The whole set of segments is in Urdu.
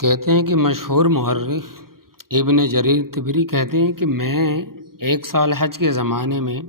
کہتے ہیں کہ مشہور مورخ ابن جریر طبری کہتے ہیں کہ میں 1 سال حج کے زمانے میں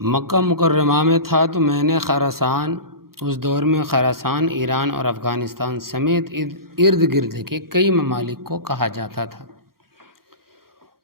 مکہ مکرمہ میں تھا تو میں نے خراسان، اس دور میں خراسان ایران اور افغانستان سمیت ارد گرد کے کئی ممالک کو کہا جاتا تھا۔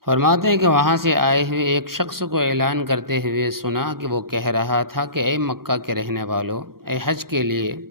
فرماتے ہیں کہ وہاں سے آئے ہوئے ایک شخص کو اعلان کرتے ہوئے سنا کہ وہ کہہ رہا تھا کہ اے مکہ کے رہنے والوں، اے حج کے لیے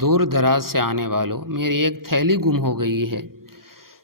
دور دراز سے آنے والوں، میری ایک تھیلی گم ہو گئی ہے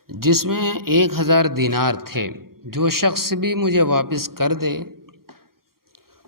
جس میں 1000 دینار تھے۔ جو شخص بھی مجھے واپس کر دے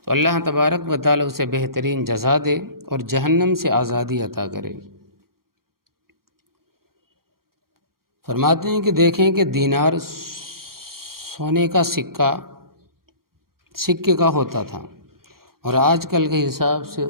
تو اللہ تبارک و تعالی اسے بہترین جزا دے اور جہنم سے آزادی عطا کرے۔ فرماتے ہیں کہ دیکھیں کہ دینار سونے کا سکے کا ہوتا تھا اور آج کل کے حساب سے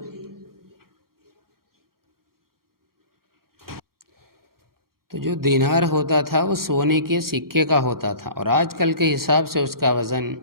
تو جو دینار ہوتا تھا وہ سونے کے سکے کا ہوتا تھا اور آج کل کے حساب سے اس کا وزن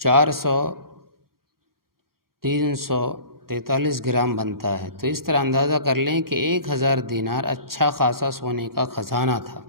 343 گرام بنتا ہے۔ تو اس طرح اندازہ کر لیں کہ 1000 دینار اچھا خاصا سونے کا خزانہ تھا۔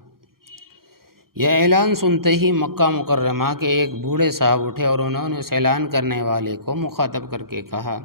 یہ اعلان سنتے ہی مکہ مکرمہ کے ایک بوڑھے صاحب اٹھے اور انہوں نے اس اعلان کرنے والے کو مخاطب کر کے کہا،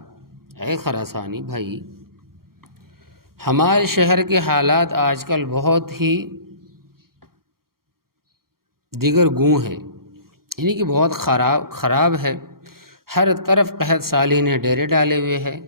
اے خراسانی بھائی، ہمارے شہر کے حالات آج کل بہت ہی دیگر گوں ہے، یعنی کہ بہت خراب ہے۔ ہر طرف قحط سالی نے ڈیرے ڈالے ہوئے ہے،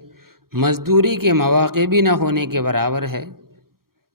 مزدوری کے مواقع بھی نہ ہونے کے برابر ہے،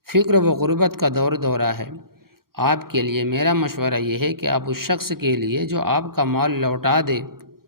فقر و غربت کا دورہ ہے۔ آپ کے لیے میرا مشورہ یہ ہے کہ آپ اس شخص کے لیے جو آپ کا مال لوٹا دے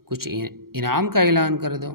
کچھ انعام کا اعلان کر دو۔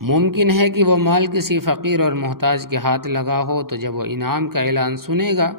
ممکن ہے کہ وہ مال کسی فقیر اور محتاج کے ہاتھ لگا ہو، تو جب وہ انعام کا اعلان سنے گا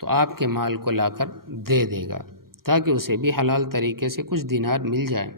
تو آپ کے مال کو لا کر دے دے گا تاکہ اسے بھی حلال طریقے سے کچھ دینار مل جائے۔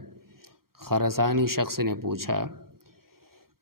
خراسانی شخص نے پوچھا،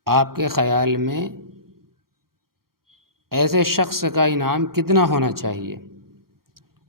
آپ کے خیال میں ایسے شخص کا انعام کتنا ہونا چاہیے؟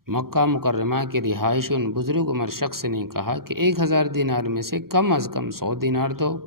مکہ مکرمہ کے رہائشی ان بزرگ عمر شخص نے کہا کہ 1000 دینار میں سے کم از کم 100 دینار تو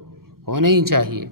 ہونا ہی چاہیے۔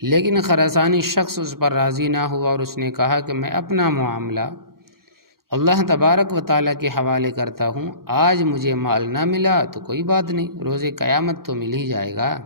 لیکن خراسانی شخص اس پر راضی نہ ہوا اور اس نے کہا کہ میں اپنا معاملہ اللہ تبارک و تعالیٰ کے حوالے کرتا ہوں، آج مجھے مال نہ ملا تو کوئی بات نہیں، روز قیامت تو مل ہی جائے گا۔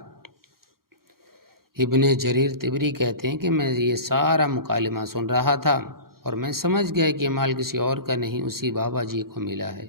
ابن جریر طبری کہتے ہیں کہ میں یہ سارا مکالمہ سن رہا تھا اور میں سمجھ گیا کہ یہ مال کسی اور کا نہیں، اسی بابا جی کو ملا ہے،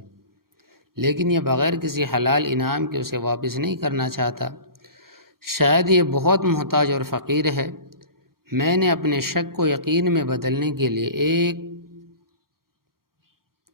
لیکن یہ بغیر کسی حلال انعام کے اسے واپس نہیں کرنا چاہتا۔ شاید یہ بہت محتاج اور فقیر ہے۔ میں نے اپنے شک کو یقین میں بدلنے کے لیے ایک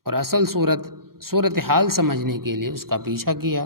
اور اصل صورتحال سمجھنے کے لیے اس کا پیچھا کیا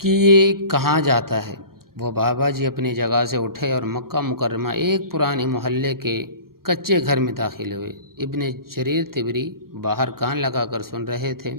کہ یہ کہاں جاتا ہے۔ وہ بابا جی اپنی جگہ سے اٹھے اور مکہ مکرمہ ایک پرانے محلے کے کچے گھر میں داخل ہوئے۔ ابن جریر طبری باہر کان لگا کر سن رہے تھے۔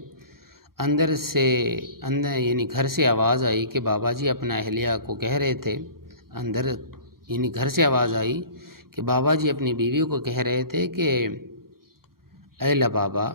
اندر یعنی گھر سے آواز آئی کہ بابا جی اپنا اہلیہ کو کہہ رہے تھے، گھر سے آواز آئی کہ بابا جی اپنی بیوی کو کہہ رہے تھے کہ اے لبابا،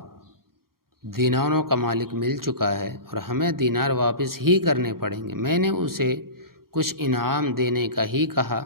دیناروں کا مالک مل چکا ہے اور ہمیں دینار واپس ہی کرنے پڑیں گے۔ میں نے اسے کچھ انعام دینے کا ہی کہا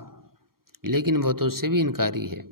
لیکن وہ تو اس سے بھی انکاری ہے۔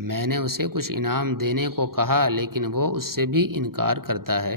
میں نے اسے کچھ انعام دینے کو کہا لیکن وہ اس سے بھی انکار کرتا ہے۔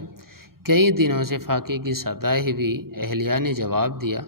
کئی دنوں سے فاقے کی ستائے ہوئی اہلیہ نے جواب دیا،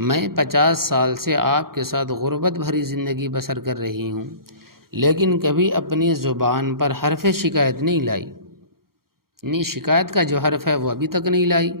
میں 50 سال سے آپ کے ساتھ غربت بھری زندگی بسر کر رہی ہوں لیکن کبھی اپنی زبان پر حرف شکایت نہیں لائی، شکایت کا جو حرف ہے وہ ابھی تک نہیں لائی،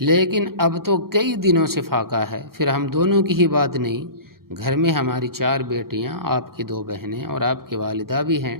لیکن اب تو کئی دنوں سے فاقہ ہے۔ پھر ہم دونوں کی ہی بات نہیں، گھر میں ہماری 4 بیٹیاں، آپ کی 2 بہنیں اور آپ کی والدہ بھی ہیں،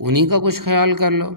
انہی کا کچھ خیال کر لو۔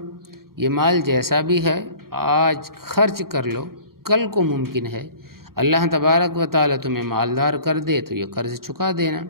یہ مال جیسا بھی ہے آج خرچ کر لو، کل کو ممکن ہے اللہ تبارک و تعالیٰ تمہیں مالدار کر دے تو یہ قرض چکا دینا۔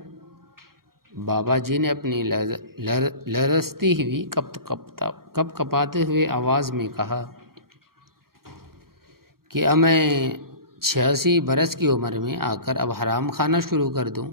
بابا جی نے اپنی لرزتی ہوئی کپ کپاتے ہوئے آواز میں کہا کہ اب میں 86 برس کی عمر میں آ کر اب حرام کھانا شروع کر دوں،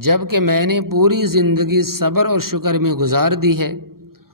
جب کہ میں نے پوری زندگی صبر اور شکر میں گزار دی ہے۔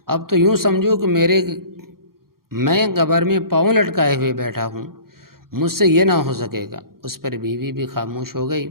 اب تو یوں سمجھو کہ میں قبر میں پاؤں لٹکائے ہوئے بیٹھا ہوں، مجھ سے یہ نہ ہو سکے گا۔ اس پر بیوی بھی خاموش ہو گئی۔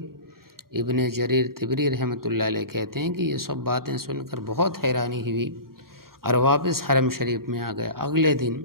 ابن جریر طبری رحمۃ اللہ علیہ کہتے ہیں کہ یہ سب باتیں سن کر بہت حیرانی ہوئی اور واپس حرم شریف میں آ گیا۔ اگلے دن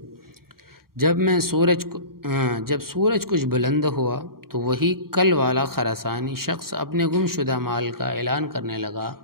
جب سورج کچھ بلند ہوا تو وہی کل والا خراسانی شخص اپنے گم شدہ مال کا اعلان کرنے لگا۔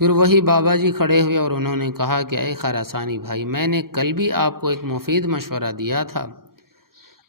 پھر وہی بابا جی کھڑے ہوئے اور انہوں نے کہا کہ اے خراسانی بھائی، میں نے کل بھی آپ کو ایک مفید مشورہ دیا تھا،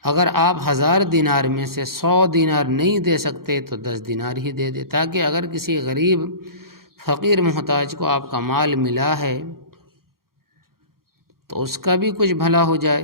اگر آپ 1000 دینار میں سے 100 دینار نہیں دے سکتے تو 10 دینار ہی دے دے، تاکہ اگر کسی غریب فقیر محتاج کو آپ کا مال ملا ہے تو اس کا بھی کچھ بھلا ہو جائے۔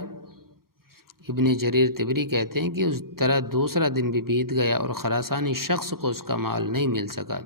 ابن جریر طبری کہتے ہیں کہ اس طرح دوسرا دن بھی بیت گیا اور خراسانی شخص کو اس کا مال نہیں مل سکا۔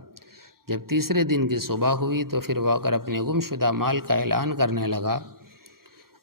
جب تیسرے دن کی صبح ہوئی تو پھر وہ کر اپنے گم شدہ مال کا اعلان کرنے لگا۔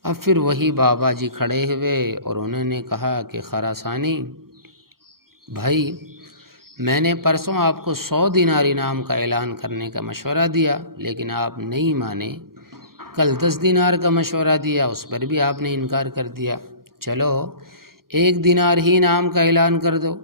اب پھر وہی بابا جی کھڑے ہوئے اور انہوں نے کہا کہ خراسانی بھائی، میں نے پرسوں آپ کو 100 دینار انعام کا اعلان کرنے کا مشورہ دیا، لیکن آپ نہیں مانے۔ کل 10 دینار کا مشورہ دیا، اس پر بھی آپ نے انکار کر دیا۔ چلو 1 دینار ہی انعام کا اعلان کر دو۔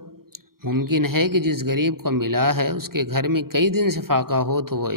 ممکن ہے کہ جس غریب کو ملا ہے اس کے گھر میں کئی دن سے فاقہ ہو تو وہ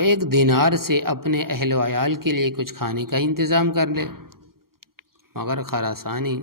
ایک دینار سے اپنے اہل و عیال کے لیے کچھ کھانے کا انتظام کر لے۔ مگر خراسانی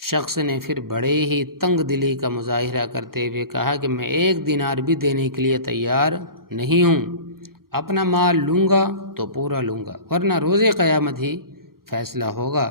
شخص نے پھر بڑے ہی تنگ دلی کا مظاہرہ کرتے ہوئے کہا کہ میں 1 دینار بھی دینے کے لیے تیار نہیں ہوں، اپنا مال لوں گا تو پورا لوں گا، ورنہ روز قیامت ہی فیصلہ ہوگا۔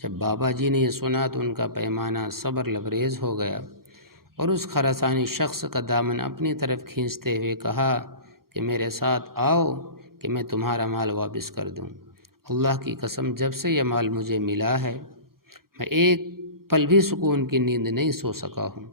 جب بابا جی نے یہ سنا تو ان کا پیمانہ صبر لبریز ہو گیا اور اس خراسانی شخص کا دامن اپنی طرف کھینچتے ہوئے کہا کہ میرے ساتھ آؤ کہ میں تمہارا مال واپس کر دوں۔ اللہ کی قسم، جب سے یہ مال مجھے ملا ہے میں ایک پل بھی سکون کی نیند نہیں سو سکا ہوں۔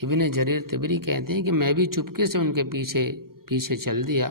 ابن جریر طبری کہتے ہیں کہ میں بھی چپکے سے ان کے پیچھے چل دیا۔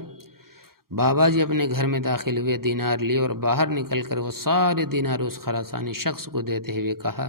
بابا جی اپنے گھر میں داخل ہوئے، دینار لیے اور باہر نکل کر وہ سارے دینار اس خراسانی شخص کو دیتے ہوئے کہا،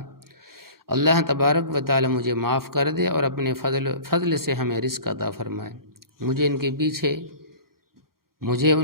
اللہ تبارک و تعالی مجھے معاف کر دے اور اپنے فضل سے ہمیں رزق عطا فرمائے۔ مجھے ان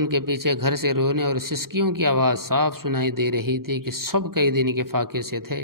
کے پیچھے گھر سے رونے اور سسکیوں کی آواز صاف سنائی دے رہی تھی کہ سب کئی دن کے فاقے سے تھے۔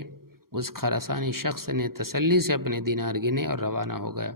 اس خراسانی شخص نے تسلی سے اپنے دینار گنے اور روانہ ہو گیا۔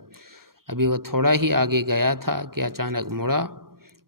ابھی وہ تھوڑا ہی آگے گیا تھا کہ اچانک مڑا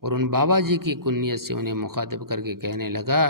اور ان بابا جی کی کنیت سے انہیں مخاطب کر کے کہنے لگا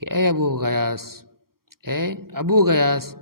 کہ اے ابو غیاث،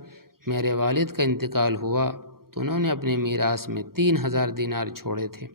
میرے والد کا انتقال ہوا تو انہوں نے اپنے میراث میں 3000 دینار چھوڑے تھے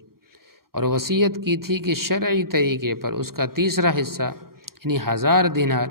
اور وصیت کی تھی کہ شرعی طریقے پر اس کا تیسرا حصہ یعنی 1000 دینار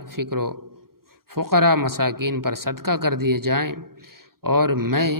فقراء مساکین پر صدقہ کر دیے جائیں، اور میں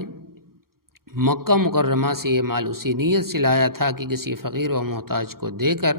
مکہ مکرمہ سے یہ مال اسی نیت سے لایا تھا کہ کسی فقیر و محتاج کو دے کر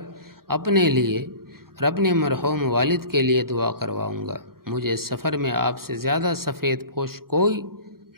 اپنے لیے اور اپنے مرحوم والد کے لیے دعا کرواؤں گا۔ مجھے اس سفر میں آپ سے زیادہ سفید پوش کوئی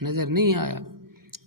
نظر نہیں آیا،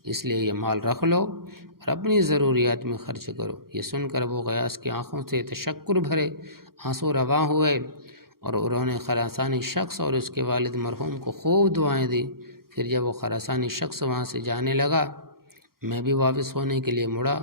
اس لیے یہ مال رکھ لو اور اپنی ضروریات میں خرچ کرو۔ یہ سن کر ابو غیاث کی آنکھوں سے تشکر بھرے آنسو رواں ہوئے اور انہوں نے خراسانی شخص اور اس کے والد مرحوم کو خوب دعائیں دی۔ پھر جب وہ خراسانی شخص وہاں سے جانے لگا، میں بھی واپس ہونے کے لیے مڑا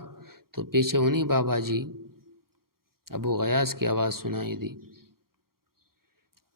تو پیچھے انہی بابا جی ابو غیاث کی آواز سنائی دی،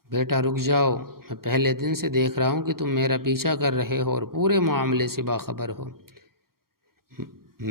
بیٹا رک جاؤ، میں پہلے دن سے دیکھ رہا ہوں کہ تم میرا پیچھا کر رہے ہو اور پورے معاملے سے باخبر ہو۔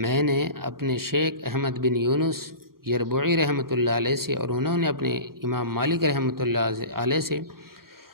میں نے اپنے شیخ احمد بن یونس یربوعی رحمۃ اللہ علیہ سے اور انہوں نے اپنے امام مالک رحمۃ اللہ علیہ سے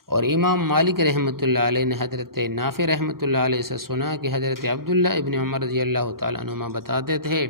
اور امام مالک رحمۃ اللہ علیہ نے حضرت نافع رحمۃ اللہ علیہ سے سنا کہ حضرت عبداللہ ابن عمر رضی اللہ تعالیٰ عنہما بتاتے تھے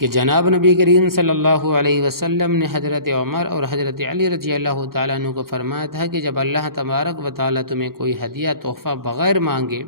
کہ جناب نبی کریم صلی اللہ علیہ وسلم نے حضرت عمر اور حضرت علی رضی اللہ تعالیٰ عنہ کو فرمایا تھا کہ جب اللہ تبارک و تعالیٰ تمہیں کوئی ہدیہ تحفہ بغیر مانگے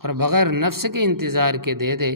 اور بغیر نفس کے انتظار کے دے دے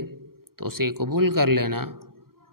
تو اسے قبول کر لینا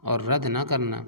اور رد نہ کرنا۔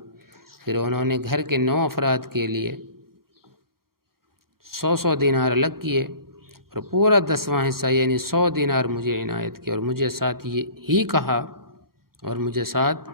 پھر انہوں نے گھر کے 9 افراد کے لیے 100 دینار الگ کیے اور پورا 10واں حصہ یعنی 100 دینار مجھے عنایت کیا اور مجھے ساتھ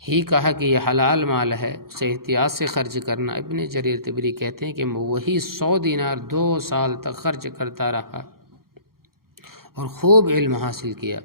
ہی کہا کہ یہ حلال مال ہے، اسے احتیاط سے خرچ کرنا۔ ابن جریر طبری کہتے ہیں کہ وہی 100 دینار 2 سال تک خرچ کرتا رہا اور خوب علم حاصل کیا۔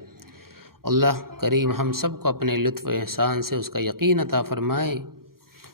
اللہ کریم ہم سب کو اپنے لطف و احسان سے اس کا یقین عطا فرمائے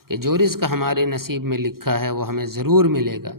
کہ جو رزق ہمارے نصیب میں لکھا ہے وہ ہمیں ضرور ملے گا،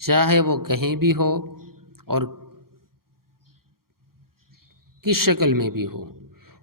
چاہے وہ کہیں بھی ہو اور کس شکل میں بھی ہو،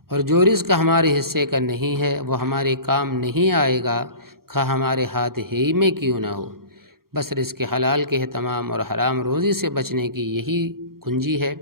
اور جو رزق ہمارے حصے کا نہیں ہے وہ ہمارے کام نہیں آئے گا، خواہ ہمارے ہاتھ ہی میں کیوں نہ ہو۔ بس رزق حلال کے اہتمام اور حرام روزی سے بچنے کی یہی کنجی ہے۔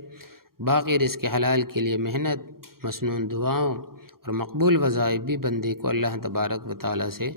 باقی رزق حلال کے لیے محنت، مسنون دعاؤں اور مقبول وظائف بھی بندے کو اللہ تبارک و تعالیٰ سے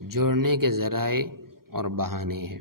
جوڑنے کے ذرائع اور بہانے ہیں۔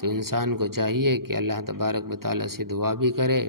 تو انسان کو چاہیے کہ اللہ تبارک و تعالیٰ سے دعا بھی کرے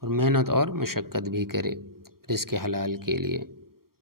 اور محنت اور مشقت بھی کرے رزق حلال کے لیے۔